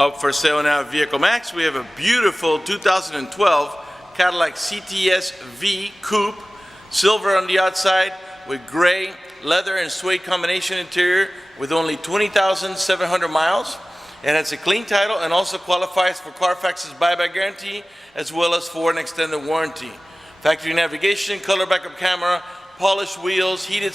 Up for sale now at Vehiclemax, we have a beautiful 2012 Cadillac CTS V Coupe, silver on the outside with gray, leather and suede combination interior with only 20,700 miles. It has a clean title and also qualifies for Carfax's buyback guarantee as well as for an extended warranty. Factory navigation, color backup camera, polished wheels, heated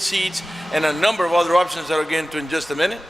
seats, and a number of other options that I'll get into in just a minute.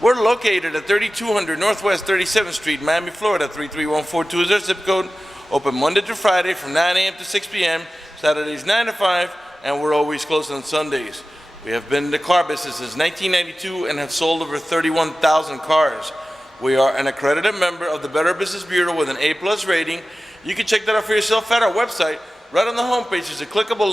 We're located at 3200 Northwest 37th Street, Miami, Florida, 33142 is our zip code. Open Monday through Friday from 9 a.m. to 6 p.m., Saturdays 9 to 5, and we're always closed on Sundays. We have been in the car business since 1992 and have sold over 31,000 cars. We are an accredited member of the Better Business Bureau with an A+ rating. You can check that out for yourself at our website. Right on the homepage is a clickable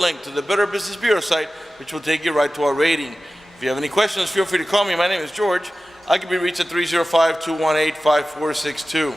link to the Better Business Bureau site, which will take you right to our rating. If you have any questions, feel free to call me. My name is George. I can be reached at 305-218-5462.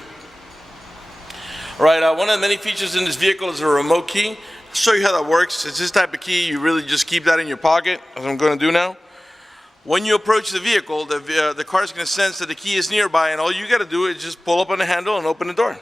All right, one of the many features in this vehicle is a remote key. I'll show you how that works. It's this type of key. You really just keep that in your pocket, as I'm going to do now. When you approach the vehicle, the car is going to sense that the key is nearby, and all you got to do is just pull up on the handle and open the door.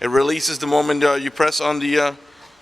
It releases the moment you press on the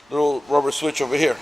little rubber switch over here.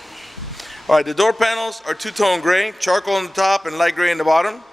All right, the door panels are two-tone gray, charcoal on the top and light gray on the bottom.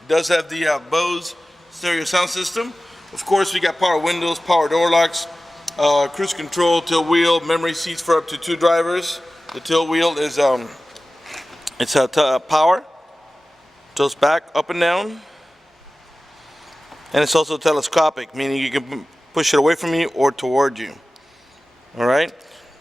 It does have the Bose stereo sound system. Of course, we got power windows, power door locks, cruise control, tilt wheel, memory seats for up to 2 drivers. The tilt wheel is it's power, tilts back, up and down, and it's also telescopic, meaning you can push it away from you or toward you. All right.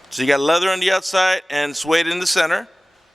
So you got leather on the outside and suede in the center.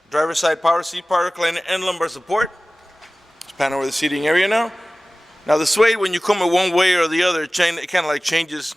Driver's side power seat, power recliner, and lumbar support. Let's pan over the seating area now. Now the suede, when you comb it one way or the other, it kind of like changes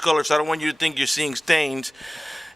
color. So I don't want you to think you're seeing stains.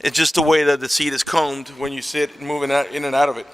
It's just the way that the seat is combed when you sit moving in and out of it.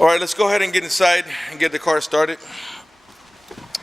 All right, let's go ahead and get inside and get the car started.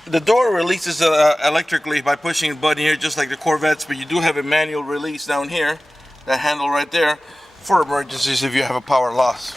The door releases electrically by pushing a button here, just like the Corvettes, but you do have a manual release down here, that handle right there, for emergencies if you have a power loss.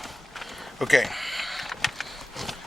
Okay.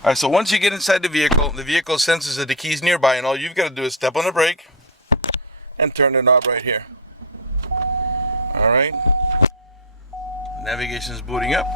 All right, so once you get inside the vehicle senses that the key is nearby, and all you've got to do is step on the brake and turn the knob right here. All right. Navigation is booting up.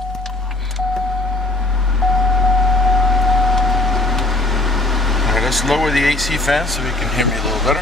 Let's lower the AC fan so we can hear me a little better.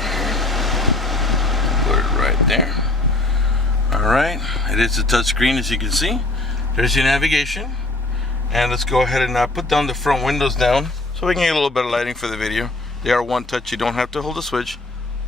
Put it right there. Alright, it is a touch screen, as you can see. There's your navigation. And let's go ahead and put down the front windows down so we can get a little better lighting for the video. They are one touch, you don't have to hold the switch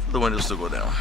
for the windows to go down.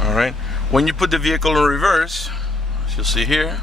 Alright, when you put the vehicle in reverse, as you'll see here,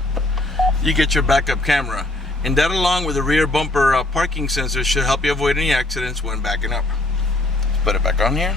you get your backup camera. And that, along with the rear bumper parking sensor, should help you avoid any accidents when backing up. Let's put it back on here.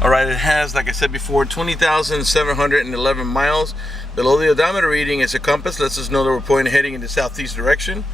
All right, it has, like I said before, 20,711 miles. Below the odometer reading is a compass, lets us know that we're heading in the southeast direction.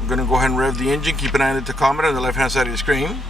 I'm going to go ahead and rev the engine. Keep an eye on the tachometer on the left-hand side of the screen.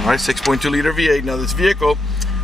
All right, 6.2 liter V8. Now this vehicle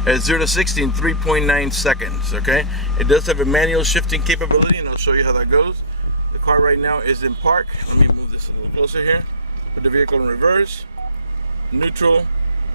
at 0 to 60 in 3.9 seconds, okay? It does have a manual shifting capability, and I'll show you how that goes. The car right now is in park. Let me move this a little closer here. Put the vehicle in reverse, neutral,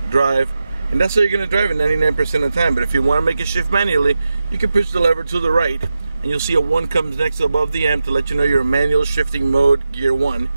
drive, and that's how you're gonna drive it 99% of the time. But if you wanna make it shift manually, you can push the lever to the right, and you'll see a 1 comes next above the amp to let you know you're in manual shifting mode, gear 1.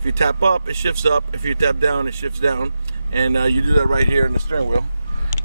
If you tap up, it shifts up. If you tap down, it shifts down. And you do that right here in the steering wheel.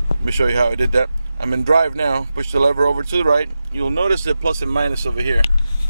Let me show you how I did that. I'm in drive now. Push the lever over to the right. You'll notice the plus and minus over here.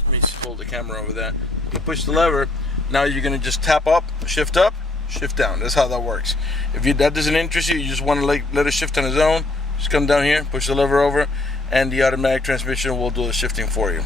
Let me just hold the camera over that. You push the lever. Now you're going to just tap up, shift down. That's how that works. If that doesn't interest you, you just want to let it shift on its own, just come down here, push the lever over, and the automatic transmission will do the shifting for you.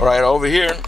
All right, over here,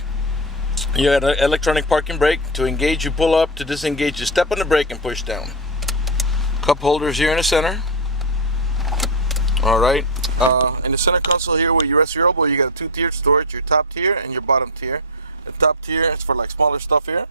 you got an electronic parking brake. To engage, you pull up. To disengage, you step on the brake and push down. Cup holders here in the center. All right, in the center console here where you rest your elbow, you got a 2-tiered storage, your top tier and your bottom tier. The top tier is for like smaller stuff here,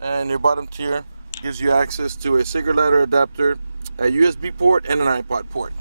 and your bottom tier gives you access to a cigarette lighter adapter, a USB port, and an iPod port.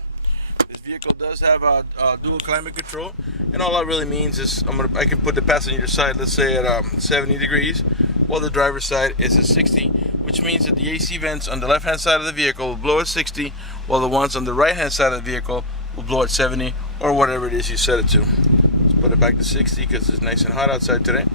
This vehicle does have a dual climate control, and all that really means is I can put the passenger side, let's say at 70 degrees, while the driver's side is at 60, which means that the AC vents on the left hand side of the vehicle will blow at 60, while the ones on the right hand side of the vehicle will blow at 70, or whatever it is you set it to. Let's put it back to 60 because it's nice and hot outside today.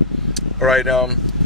Alright,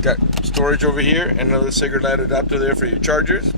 got storage over here, and another cigarette light adapter there for your chargers.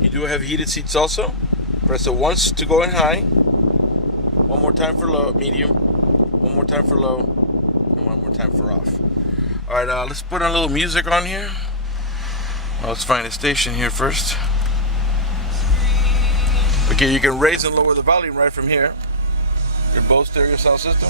You do have heated seats also. Press it once to go in high, one more time for low, medium, one more time for low, and one more time for off. Alright, let's put a little music on here. Well, let's find a station here first. Okay, you can raise and lower the volume right from here. Your Bose stereo sound system.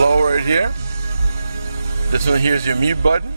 Lower it here. This one here is your mute button.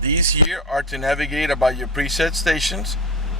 These here are to navigate about your preset stations.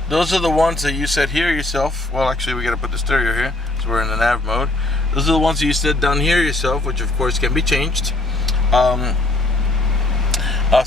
Those are the ones that you set here yourself. Well, actually, we gotta put the stereo here, so we're in the nav mode. Those are the ones that you set down here yourself, which of course can be changed.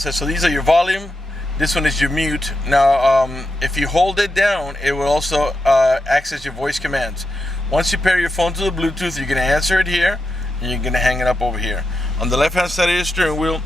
So these are your volume. This one is your mute. Now, if you hold it down, it will also access your voice commands. Once you pair your phone to the Bluetooth, you're gonna answer it here, and you're gonna hang it up over here. On the left-hand side of your steering wheel,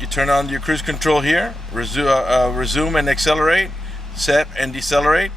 you turn on your cruise control here, resume and accelerate, set and decelerate,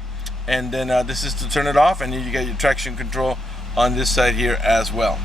and then this is to turn it off, and then you get your traction control on this side here as well.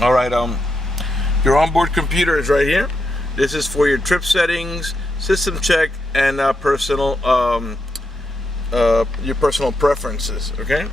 All right, your onboard computer is right here. This is for your trip settings, system check, and your personal preferences. Okay.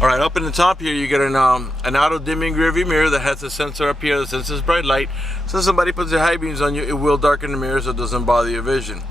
All right, up in the top here, you get an auto dimming rearview mirror that has a sensor up here that senses bright light. So if somebody puts their high beams on you, it will darken the mirror so it doesn't bother your vision.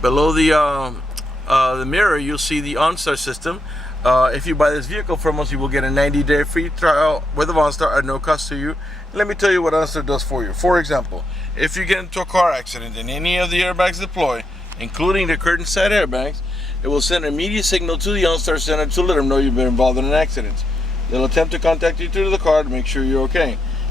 Below the mirror, you'll see the OnStar system. If you buy this vehicle from us, you will get a 90-day free trial with OnStar at no cost to you. Let me tell you what OnStar does for you. For example, if you get into a car accident and any of the airbags deploy, including the curtain side airbags, it will send an immediate signal to the OnStar center to let them know you've been involved in an accident. They'll attempt to contact you through the car to make sure you're okay.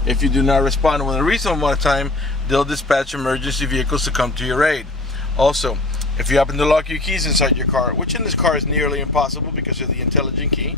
If you do not respond within a reasonable amount of time, they'll dispatch emergency vehicles to come to your aid. Also, if you happen to lock your keys inside your car, which in this car is nearly impossible because of the intelligent key,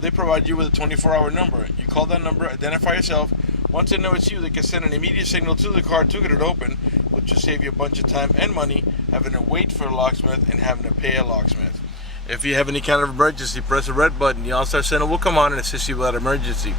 they provide you with a 24-hour number. You call that number, identify yourself. Once they know it's you, they can send an immediate signal to the car to get it open, which will save you a bunch of time and money having to wait for a locksmith and having to pay a locksmith. If you have any kind of emergency, press the red button. The OnStar Center will come on and assist you with that emergency.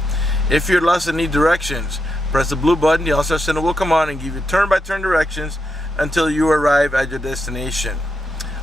If you're lost and need directions, press the blue button. The OnStar Center will come on and give you turn-by-turn directions until you arrive at your destination.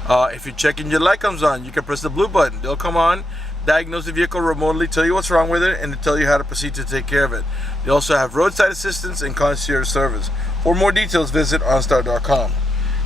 If your check engine light comes on, you can press the blue button. They'll come on, diagnose the vehicle remotely, tell you what's wrong with it, and to tell you how to proceed to take care of it. They also have roadside assistance and concierge service. For more details, visit OnStar.com.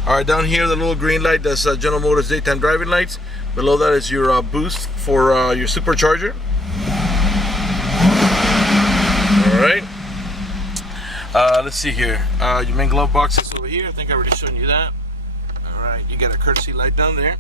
Alright, down here the little green light, that's General Motors daytime driving lights. Below that is your boost for your supercharger. Alright. Let's see here. Your main glove box is over here. I think I already shown you that. Alright, you got a courtesy light down there.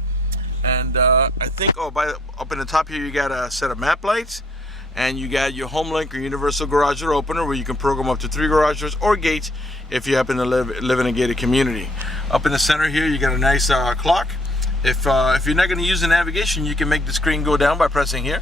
And I think, up in the top here, you got a set of map lights. And you got your HomeLink or Universal Garage Door Opener, where you can program up to 3 garage doors or gates if you happen to live in a gated community. Up in the center here, you got a nice clock. If you're not going to use the navigation, you can make the screen go down by pressing here.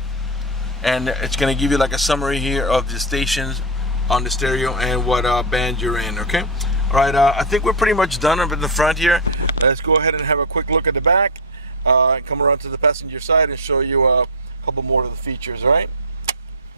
And it's going to give you like a summary here of the stations on the stereo and what band you're in, okay? All right, I think we're pretty much done up in the front here. Let's go ahead and have a quick look at the back. And come around to the passenger side and show you a couple more of the features, all right?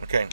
Okay.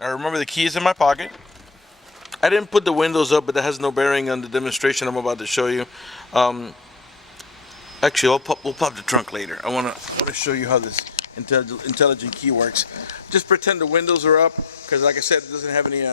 Now remember, the key is in my pocket. I didn't put the windows up, but that has no bearing on the demonstration I'm about to show you. Actually, we'll pop the trunk later. I want to show you how this intelligent key works. Just pretend the windows are up, because like I said, it doesn't have any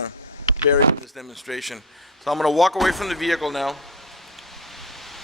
bearing in this demonstration. So I'm going to walk away from the vehicle now.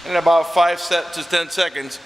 In about 5 to 10 seconds,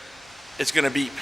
it's going to beep.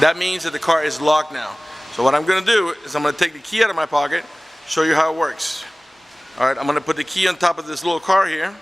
That means that the car is locked now. So what I'm going to do is I'm going to take the key out of my pocket, show you how it works. Alright, I'm going to put the key on top of this little car here,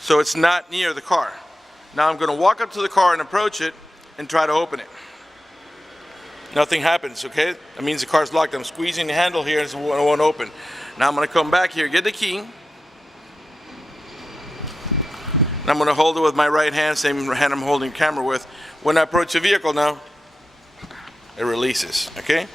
so it's not near the car. Now I'm going to walk up to the car and approach it and try to open it. Nothing happens, okay? That means the car's locked. I'm squeezing the handle here and it won't open. Now I'm going to come back here, get the key. And I'm going to hold it with my right hand, same hand I'm holding the camera with. When I approach the vehicle now, it releases, okay?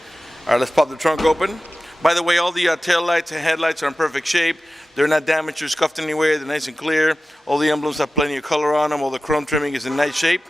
All right, let's pop the trunk open. By the way, all the tail lights and headlights are in perfect shape. They're not damaged or scuffed anywhere. They're nice and clear. All the emblems have plenty of color on them. All the chrome trimming is in nice shape.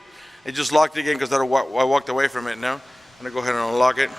It just locked again because I walked away from it now. I'm gonna go ahead and unlock it.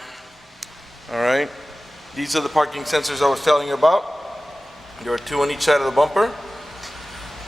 All right. These are the parking sensors I was telling you about. There are 2 on each side of the bumper.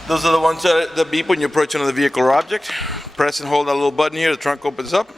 Those are the ones that beep when you're approaching the vehicle or object. Press and hold that little button here. The trunk opens up.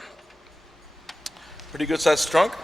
Pretty good sized trunk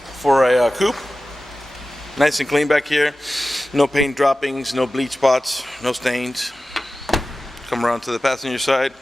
for a coupe. Nice and clean back here. No paint droppings, no bleach spots, no stains. Come around to the passenger side.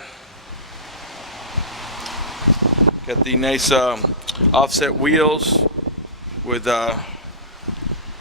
Got the nice offset wheels with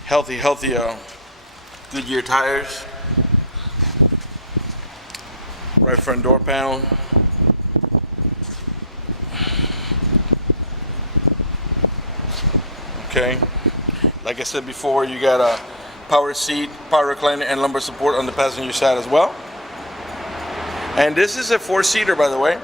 healthy Goodyear tires. Right front door panel. Okay. Like I said before, you got a power seat, power recliner, and lumbar support on the passenger side as well. And this is a 4-seater, by the way.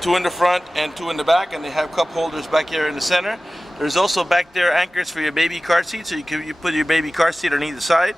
2 in the front and 2 in the back, and they have cup holders back here in the center. There's also back there anchors for your baby car seat, so you put your baby car seat on either side.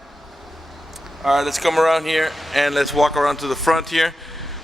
All right, let's come around here and let's walk around to the front here.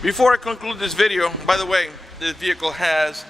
Before I conclude this video, by the way, this vehicle has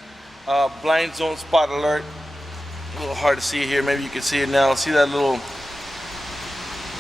blind zone spot alert. A little hard to see here, maybe you can see it now. See that little,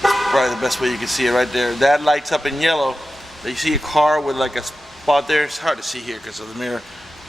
probably the best way you can see it right there. That lights up in yellow. You see a car with like a spot there. It's hard to see here because of the mirror.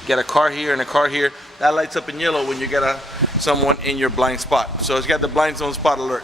You got a car here and a car here. That lights up in yellow when you got someone in your blind spot. So it's got the blind zone spot alert.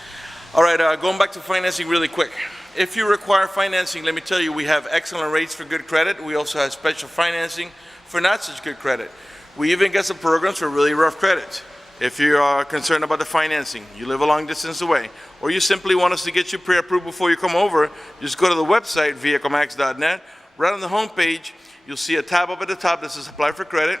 All right, going back to financing really quick. If you require financing, let me tell you, we have excellent rates for good credit. We also have special financing for not such good credit. We even got some programs for really rough credit. If you are concerned about the financing, you live a long distance away, or you simply want us to get you pre-approved before you come over, just go to the website, vehiclemax.net. Right on the home page, you'll see a tab up at the top that says Apply for Credit.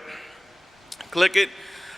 Click it,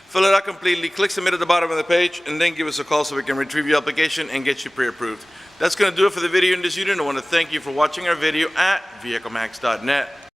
fill it out completely, click Submit at the bottom of the page, and then give us a call so we can retrieve your application and get you pre-approved. That's going to do it for the video in this unit. I want to thank you for watching our video at vehiclemax.net.